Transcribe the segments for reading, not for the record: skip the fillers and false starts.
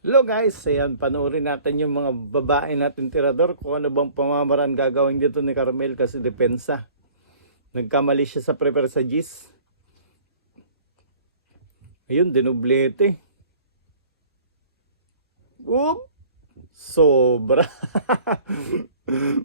Hello guys, ayan, panoorin natin yung mga babae natin tirador kung ano bang pamamaraan gagawin dito ni Carmel kasi depensa. Nagkamali siya sa prepare sa Gis. Ayun, dinublete. Oop! Sobra.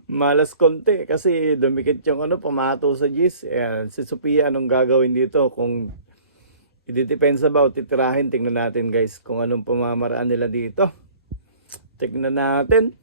Malas konti kasi dumikit yung pamato sa Gis. Ayan, si Sophia anong gagawin dito kung idedepensa ba o titirahin? Tingnan natin guys kung anong pamamaraan nila dito. Tingnan natin.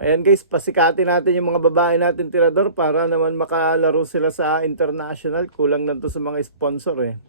Ayan guys, pasikatin natin yung mga babae natin tirador para naman makalaro sila sa international. Kulang na to sa mga sponsor eh.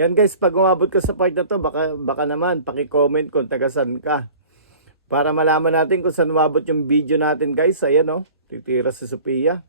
Yan guys, pag umabot ka sa part na to, baka naman paki-comment kung taga saan ka. Para malaman natin kung saan umabot yung video natin guys. Ayan oh, titira si Sophia.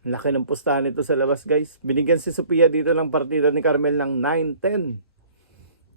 Laki ng pustahan nito sa labas guys. Binigyan si Sophia dito ng partida ni Carmel ng 9-10.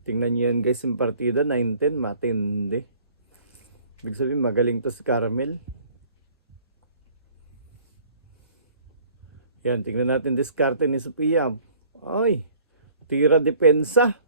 Tingnan niyo yan guys, yung partida 9-10, matindi. Ibig sabihin, magaling to si Carmel. Yan, tingnan natin diskarte ni Sophia. Ay, tira depensa.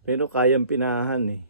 Pero kayang pinahan eh.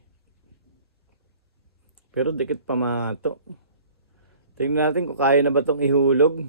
Pero dikit pamato. Tingnan natin kung kaya na ba itong ihulog.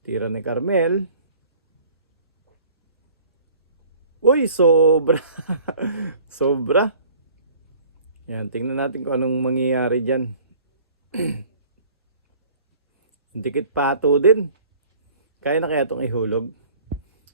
Tira ni Carmel. Uy, sobra. Sobra. Yan, tingnan natin kung anong mangyayari dyan. Dikit pato din. Kaya na kaya itong ihulog.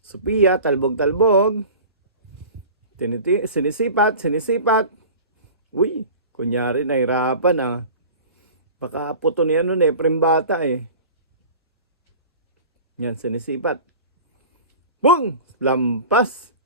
Sophia, talbog-talbog. Sinisipat. Uy, kunyari nahirapan ah. Baka puto niya nun eh, primbata eh. Yan, sinisipat. Bung! Lampas!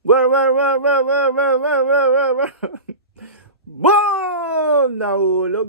Wow! Boom! Nahulog!